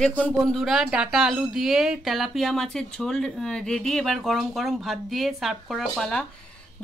দেখুন বন্ধুরা, ডাটা আলু দিয়ে তেলাপিয়া মাছের ঝোল রেডি। এবার গরম গরম ভাত দিয়ে সার্ভ করার পালা।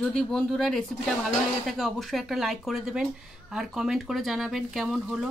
যদি বন্ধুরা রেসিপিটা ভালো লেগে থাকে অবশ্যই একটা লাইক করে দেবেন আর কমেন্ট করে জানাবেন কেমন হলো।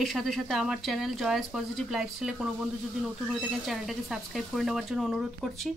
এর সাথে সাথে আমার চ্যানেল জয়াস পজিটিভ লাইফস্টাইলে কোনো বন্ধু যদি নতুন হয়ে থাকেন চ্যানেলটাকে সাবস্ক্রাইব করে নেওয়ার জন্য অনুরোধ করছি।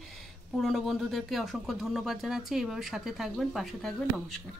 পুরনো বন্ধুদেরকে অসংখ্য ধন্যবাদ জানাচ্ছি। এইভাবে সাথে থাকবেন, পাশে থাকবেন। নমস্কার।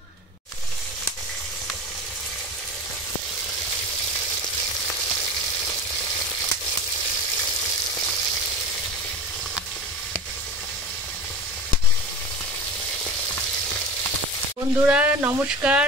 বন্ধুরা নমস্কার,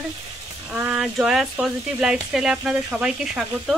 জয়াস পজিটিভ লাইফস্টাইলে আপনাদের সবাইকে স্বাগত।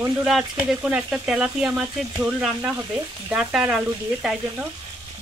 বন্ধুরা আজকে দেখুন একটা তেলাপিয়া মাছের ঝোল রান্না হবে ডাটা আর আলু দিয়ে। তাই জন্য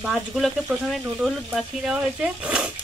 মাছগুলোকে প্রথমে নুন হলুদ মাখিয়ে দেওয়া হয়েছে।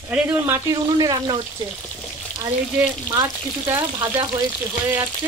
আর এই দেখুন মাটির উনুনে রান্না হচ্ছে। আর এই যে মাছ কিছুটা ভাজা হয়ে যাচ্ছে,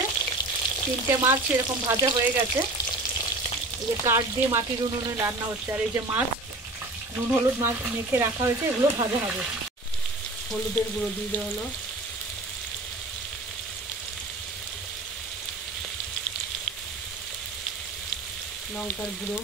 3টে মাছ এরকম ভাজা হয়ে গেছে। এই যে কাঠ দিয়ে মাটির উনুনে রান্না হচ্ছে। আর এই যে মাছ নুন হলুদ মাছ মেখে রাখা হয়েছে, এগুলো ভাজা হবে। হলুদের গুঁড়ো দিয়ে দেওয়া হলো, লঙ্কার গুঁড়ো,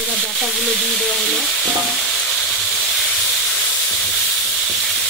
এবার ডাটাগুলো দিয়ে দেওয়া হলো।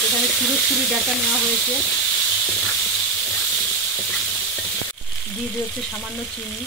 এখানে চুরি ডাটা নেওয়া হয়েছে। দিয়ে দেওয়া হচ্ছে সামান্য চিনি।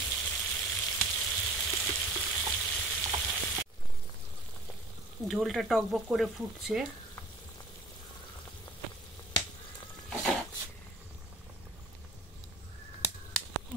ঝোলটা টকবক করে ফুটছে।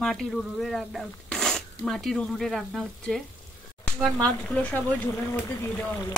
মাটির উনুনে রান্না হচ্ছে। এবার মাছগুলো সব ওই ঝোলের মধ্যে দিয়ে দেওয়া হলো।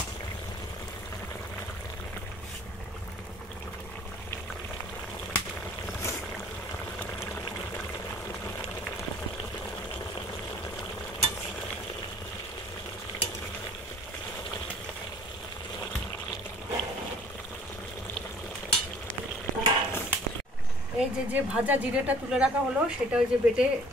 এই যে ভাজা জিরেটা তুলে রাখা হলো সেটা ওই যে বেটে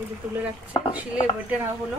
এই যে তুলে রাখছে, শিলে বেটে রাখা হলো।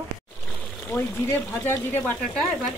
ওই ভাজা জিরে বাটাটা এবার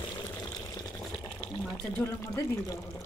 মাছের ঝোলের মধ্যে দিয়ে দেওয়া হলো।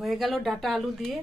হয়ে গেল ডাটা আলু দিয়ে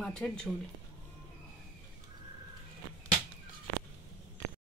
মাছের ঝোল।